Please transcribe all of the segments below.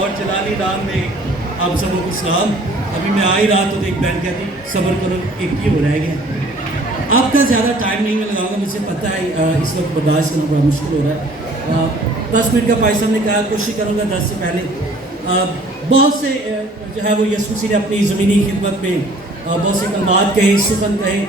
اور جلالی نام میں آپ سب کو سلام. ابھی میں آ ہی رہا تو ایک بہن کہتی صبر کرو ایک ہی ہو رہ گیا. آپ کا زیادہ ٹائم نہیں میں لگاؤں گا, مجھے پتہ ہے اس وقت برداشت کرنا بڑا مشکل ہو رہا ہے. 10 منٹ کا بھائی صاحب نے کہا, کوشش کروں گا 10 سے پہلے. بہت سے جو ہے وہ یسوع مسیح نے اپنی زمینی خدمت میں بہت سے کلمات کہے, سخن کہے,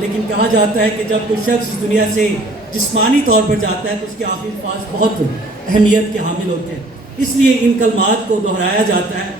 لیکن کہا جاتا ہے کہ جب کوئی شخص اس دنیا سے جسمانی طور پر جاتا ہے تو اس کے آخری الفاظ بہت اہمیت کے حامل ہوتے ہیں. اس لیے ان کلمات کو دہرایا جاتا ہے,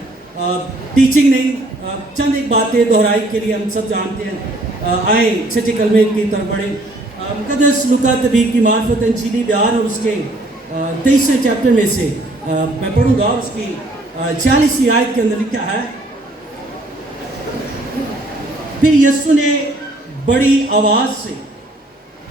ٹیچنگ نہیں, چند ایک باتیں دہرائی کے لیے ہم سب جانتے ہیں. آئیں چھٹے کلمے کی طرف بڑھیں. مقدس لوکا طبیب کی معرفت انجیلی بیان اور اس کے 23ویں چیپٹر میں سے میں پڑھوں گا, اور اس کی 40ویں آیت کے اندر لکھا ہے, پھر یسوع نے بڑی آواز سے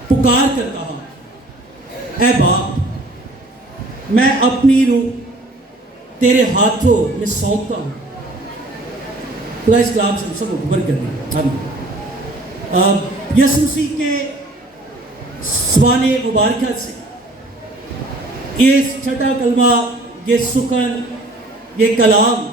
پکار کر کہا, اے باپ, میں اپنی روح تیرے ہاتھوں میں سونپتا ہوں. خدا اس کلام سے سب کو خبر کر دیں. یسوع مسیح کے زبان مبارکہ سے یہ چھٹا کلمہ, یہ سخن, یہ کلام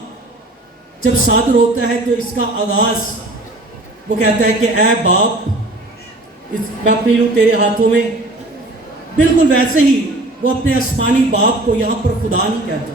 جب صادر ہوتا ہے تو اس کا آغاز وہ کہتا ہے کہ اے باپ, میں اپنی روح تیرے ہاتھوں میں. بالکل ویسے ہی وہ اپنے آسمانی باپ کو یہاں پر خدا نہیں کہتا.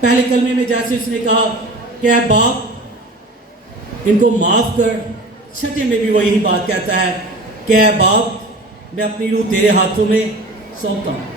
پہلے کلمے میں جیسے اس نے کہا کہ اے باپ, ان کو معاف کر, چھٹے میں بھی وہ یہی بات کہتا ہے کہ اے باپ, میں اپنی روح تیرے ہاتھوں میں سونپتا ہوں.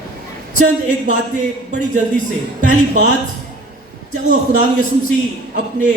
چند ایک باتیں بڑی جلدی سے. پہلی بات, جب وہ خدا یسوع مسیح اپنے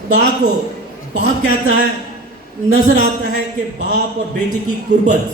خدا کو باپ کہتا ہے, نظر آتا ہے کہ باپ اور بیٹے کی قربت,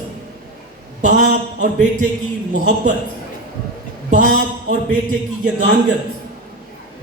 باپ اور بیٹے کی محبت, باپ اور بیٹے کی یگانگت,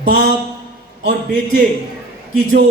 باپ اور بیٹے کی جو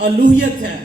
الوہیت ہے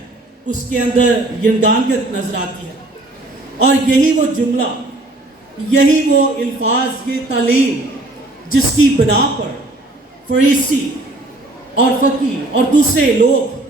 اس کے اندر یگانگت نظر آتی ہے. اور یہی وہ جملہ, یہی وہ الفاظ, یہ تعلیم جس کی بنا پر فریسی اور فقیہ اور دوسرے لوگ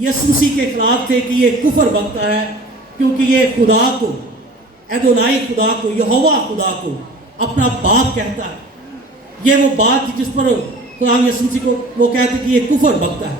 یسوع مسیح کے خلاف تھے کہ یہ کفر بکتا ہے, کیونکہ یہ خدا کو, ادونائی خدا کو, یہوہ خدا کو اپنا باپ کہتا ہے. یہ وہ بات تھی جس پر خدا یسوع مسیح کو وہ کہتے کہ یہ کفر بکتا ہے.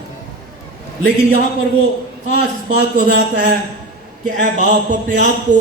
لیکن یہاں پر وہ خاص اس بات کو دہراتا ہے کہ اے باپ, اپنے آپ کو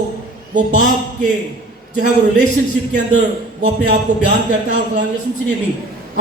وہ باپ کے جو ہے وہ ریلیشن شپ کے اندر وہ اپنے آپ کو بیان کرتا ہے. اور خدا یسوع مسیح نے بھی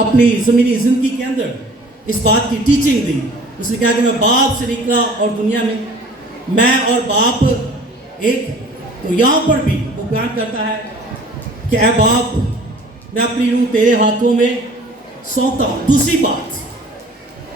اپنی زمینی زندگی کے اندر اس بات کی ٹیچنگ دی. اس نے کہا کہ میں باپ سے نکلا اور دنیا میں اور باپ ایک. تو یہاں پر بھی وہ بیان کرتا ہے کہ اے باپ, میں اپنی روح تیرے ہاتھوں میں سونپتا ہوں. دوسری بات,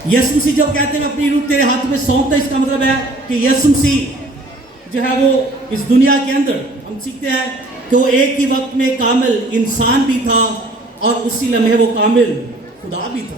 یسوع مسیح جب کہتے ہیں میں اپنی روح تیرے ہاتھوں میں سونپتا, اس کا مطلب ہے کہ یسوع مسیح جو ہے وہ اس دنیا کے اندر ہم سیکھتے ہیں کہ وہ ایک ہی وقت میں کامل انسان بھی تھا اور اسی لمحے وہ کامل خدا بھی تھا.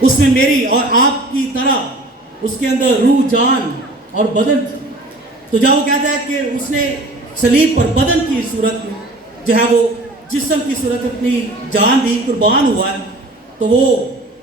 اس میں میری اور آپ کی طرح اس کے اندر روح, جان اور بدن تھی. تو جب وہ کہتا ہے کہ اس نے صلیب پر بدن کی صورت میں جو ہے وہ جسم کی صورت اپنی جان دی, قربان ہوا ہے, تو وہ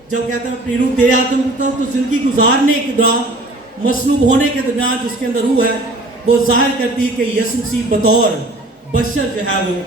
جب کہتا ہے اپنی روح تیرے ہاتھوں میں تو زندگی گزارنے کے دوران, مصلوب ہونے کے درمیان جس کے اندر روح ہے وہ ظاہر کرتی ہے کہ یسوع مسیح بطور بشر جو ہے وہ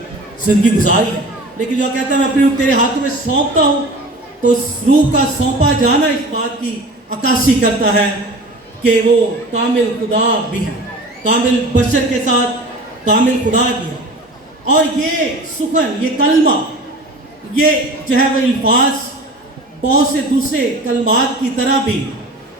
زندگی گزاری ہے. لیکن جو کہتا ہے میں اپنی روح تیرے ہاتھوں میں سونپتا ہوں, تو اس روح کا سونپا جانا اس بات کی عکاسی کرتا ہے کہ وہ کامل خدا بھی ہے, کامل بشر کے ساتھ کامل خدا بھی ہے. اور یہ سخن, یہ کلمہ, یہ جو ہے وہ الفاظ بہت سے دوسرے کلمات کی طرح بھی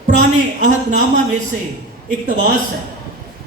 پرانے عہد نامہ میں سے اقتباس ہے.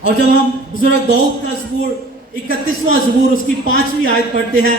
اور جب ہم بزرگ داؤد کا زبور 31واں زبور اس کی 5ویں آیت پڑھتے ہیں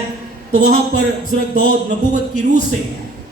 تو وہاں پر بزرگ داؤد نبوت کی روح سے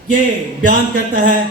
یہ بیان کرتا ہے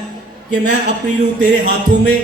کہ میں اپنی روح تیرے ہاتھوں میں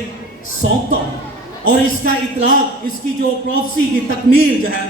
سونپتا ہوں. اور اس کا اطلاق, اس کی جو پروفیسی کی تکمیل جو ہے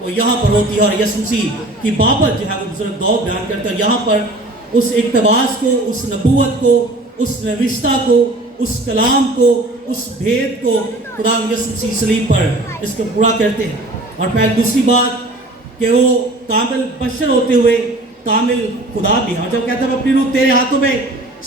وہ یہاں پر ہوتی ہے. اور یسوع مسیح کی بابت جو ہے وہ بزرگ داؤد بیان کرتا ہے. یہاں پر اس اقتباس کو, اس نبوت کو, اس نوشتہ کو, اس کلام کو, اس بھید کو خدا یسوع مسیح صلیب پر اس کو پورا کرتے ہیں. اور پھر دوسری بات کہ وہ کامل بشر ہوتے ہوئے کامل خدا بھی ہے. اور جب کہتا ہے میں اپنی روح تیرے ہاتھوں میں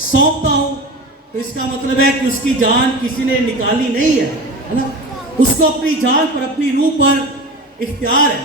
سونپتا ہوں, تو اس کا مطلب ہے کہ اس کی جان کسی نے نکالی نہیں ہے نا, اس کو اپنی جان پر, اپنی روح پر اختیار ہے.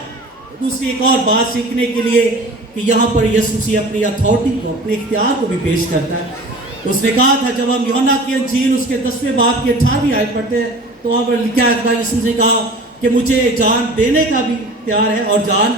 دوسری ایک اور بات سیکھنے کے لیے کہ یہاں پر یسوع مسیح اپنی اتھارٹی کو, اپنے اختیار کو بھی پیش کرتا ہے. اس نے کہا تھا جب ہم یوحنا کی انجیل اس کے 10ویں باب کی 18ویں آیت پڑھتے ہیں تو وہاں پر لکھا ہے خدا یسوع نے کہا کہ مجھے جان دینے کا بھی تیار ہے اور جان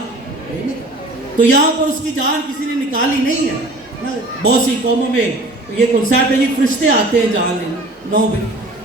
دینے کا۔ تو یہاں پر اس کی جان کسی نے نکالی نہیں ہے۔ بہت سی قوموں میں یہ کنسیپٹ ہے کہ فرشتے آتے ہیں جان لینے، نو بھی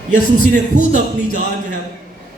یسوع مسیح نے خود اپنی جان جو ہے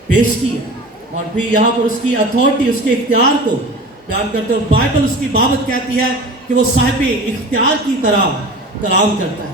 پیش کی ہے، اور پھر یہاں پر اس کی اتھارٹی، اس کے اختیار کو بیان کرتے ہیں۔ بائبل اس کی بابت کہتی ہے کہ وہ صاحب اختیار کی طرح کلام کرتا ہے۔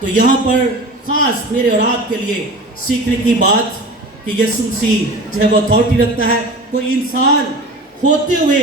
تو یہاں پر خاص میرے اور آپ کے لیے سیکھنے کی بات کہ یسوع مسیح جو ہے وہ اتھارٹی رکھتا ہے۔ کوئی انسان ہوتے ہوئے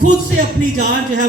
خود سے اپنی جان جو ہے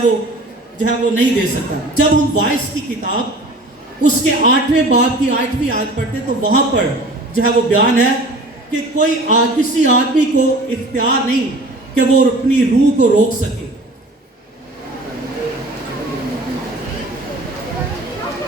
وہ نہیں دے سکتا۔ جب ہم وائس کی کتاب اس کے 8ویں باب کی 8ویں آیت پڑھتے تو وہاں پر جو ہے وہ بیان ہے کہ کوئی کسی آدمی کو اختیار نہیں کہ وہ اپنی روح کو روک سکے۔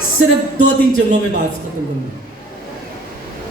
صرف 2-3 جملوں میں بات ختم کروں گا۔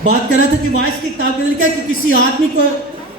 بات کر رہا تھا کہ وائس کی کتاب کے اندر کیا کہ کسی آدمی کو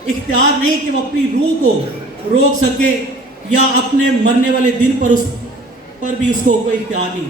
اختیار نہیں کہ وہ اپنی روح کو روک سکے، یا اپنے مرنے والے دن پر بھی اس کو کوئی اختیار نہیں۔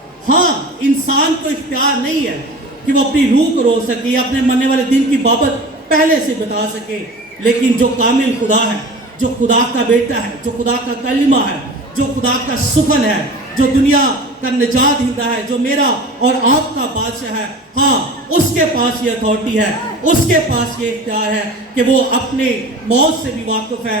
ہاں، انسان کو اختیار نہیں ہے کہ وہ اپنی روح کو روک سکے یا اپنے مرنے والے دن کی بابت پہلے سے بتا سکے، لیکن جو کامل خدا ہے، جو خدا کا بیٹا ہے، جو خدا کا کلمہ ہے، جو خدا کا سخن ہے، جو دنیا کا نجات دہندہ ہے، جو میرا اور آپ کا بادشاہ ہے، ہاں اس کے پاس یہ اتھارٹی ہے، اس کے پاس یہ اختیار ہے کہ وہ اپنے موت سے بھی واقف ہے،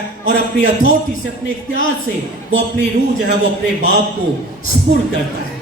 اور اپنی اتھارٹی سے، اپنے اختیار سے وہ اپنی روح جو ہے وہ اپنے باپ کو سپرد کرتا ہے۔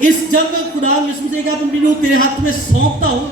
اس جب خدا یسوع سے کہا اپنی روح تیرے ہاتھ میں سونپتا ہوں،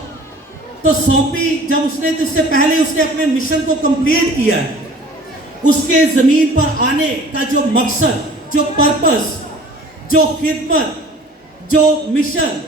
تو سونپی جب اس نے، تو اس سے پہلے اس نے اپنے مشن کو کمپلیٹ کیا ہے۔ اس کے زمین پر آنے کا جو مقصد، جو پرپس، جو خدمت، جو مشن،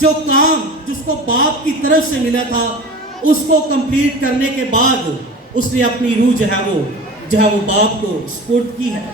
جو کام جس کو باپ کی طرف سے ملا تھا، اس کو کمپلیٹ کرنے کے بعد اس نے اپنی روح جو ہے وہ باپ کو سپرد کی ہے۔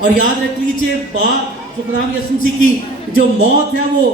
اور یاد رکھ لیجئے، باپ جو خدا یسوع مسیح کی جو موت ہے وہ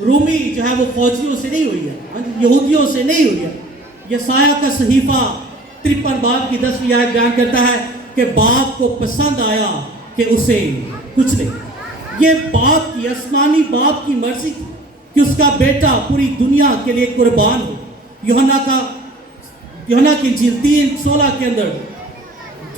رومی جو ہے وہ فوجیوں سے نہیں ہوئی ہے، یہودیوں سے نہیں ہوئی ہے۔ یسایہ کا صحیفہ 53 باب کی 10ویں آیت بیان کرتا ہے کہ باپ کو پسند آیا کہ اسے کچھ لے۔ یہ باپ کی، آسمانی باپ کی مرضی تھی کہ اس کا بیٹا پوری دنیا کے لیے قربان ہو۔ یوحنا کی انجیل 3:16 کے اندر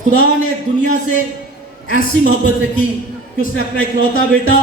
خدا نے دنیا سے ایسی محبت رکھی کہ اس نے اپنا اکلوتا بیٹا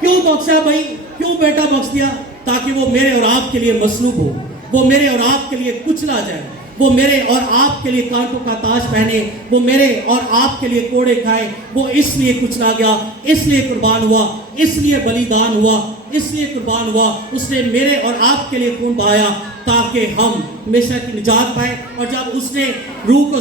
کیوں بخشا بھائی، کیوں بیٹا بخش دیا؟ تاکہ وہ میرے اور آپ کے لیے مصلوب ہو، وہ میرے اور آپ کے لیے کچلا جائے، وہ میرے اور آپ کے لیے کانٹوں کا تاج پہنے، وہ میرے اور آپ کے لیے کوڑے کھائے۔ وہ اس لیے کچلا گیا، اس لیے قربان ہوا، اس لیے بلیدان ہوا، اس لیے قربان ہوا۔ اس نے میرے اور آپ کے لیے خون بہایا تاکہ ہم ہمیشہ کی نجات پائے۔ اور جب اس نے روح کو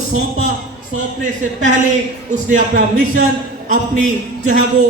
سونپنے سے پہلے اس نے اپنا مشن، اپنی جو ہے وہ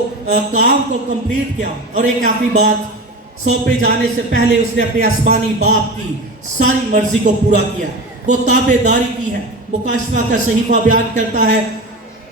کام کو کمپلیٹ کیا۔ اور ایک آخری بات، سونپے جانے سے پہلے اس نے اپنے آسمانی باپ کی ساری مرضی کو پورا کیا، وہ تابع داری کی ہے۔ مکاشفہ کا صحیفہ بیان کرتا ہے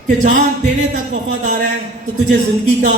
کہ جان دینے تک وفادار ہے تو تجھے زندگی کا،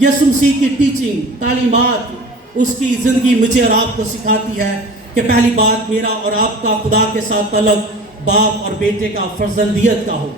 یسوع مسیح کی ٹیچنگ، تعلیمات، اس کی زندگی مجھے اور آپ کو سکھاتی ہے کہ پہلی بات، میرا اور آپ کا خدا کے ساتھ تعلق باپ اور بیٹے کا، فرزندیت کا ہو۔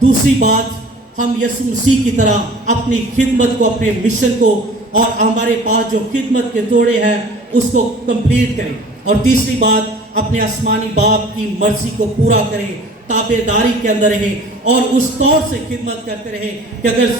دوسری بات، ہم یسوع مسیح کی طرح اپنی خدمت کو، اپنے مشن کو، اور ہمارے پاس جو خدمت کے توڑے ہیں اس کو کمپلیٹ کریں۔ اور تیسری بات، اپنے آسمانی باپ کی مرضی کو پورا کریں، تابع داری کے اندر رہیں، اور اس طور سے خدمت کرتے رہیں کہ اگر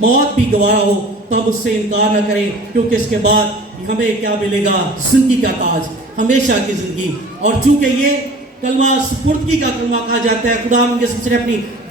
موت بھی گوارا ہو تو ہم اس سے انکار نہ کریں، کیونکہ اس کے بعد ہمیں کیا ملے گا؟ زندگی کا تاج، ہمیشہ کی زندگی۔ اور چونکہ یہ کلمہ سپردگی کا کلمہ کہا جاتا ہے، خدا یسوع نے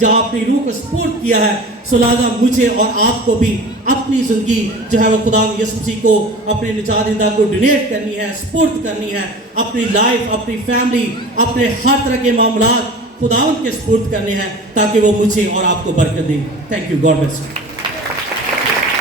اپنی روح کو سپرد کیا ہے، سو لہذا مجھے اور آپ کو بھی اپنی زندگی جو ہے وہ خدا یسوع مسیح کو، اپنے نجات دہندہ کو ڈونیٹ کرنی ہے، سپرد کرنی ہے۔ اپنی لائف، اپنی فیملی، اپنے ہر طرح کے معاملات خداوند کے سپرد کرنے ہیں تاکہ وہ مجھے اور آپ کو برکت دے۔ Thank you, God bless you.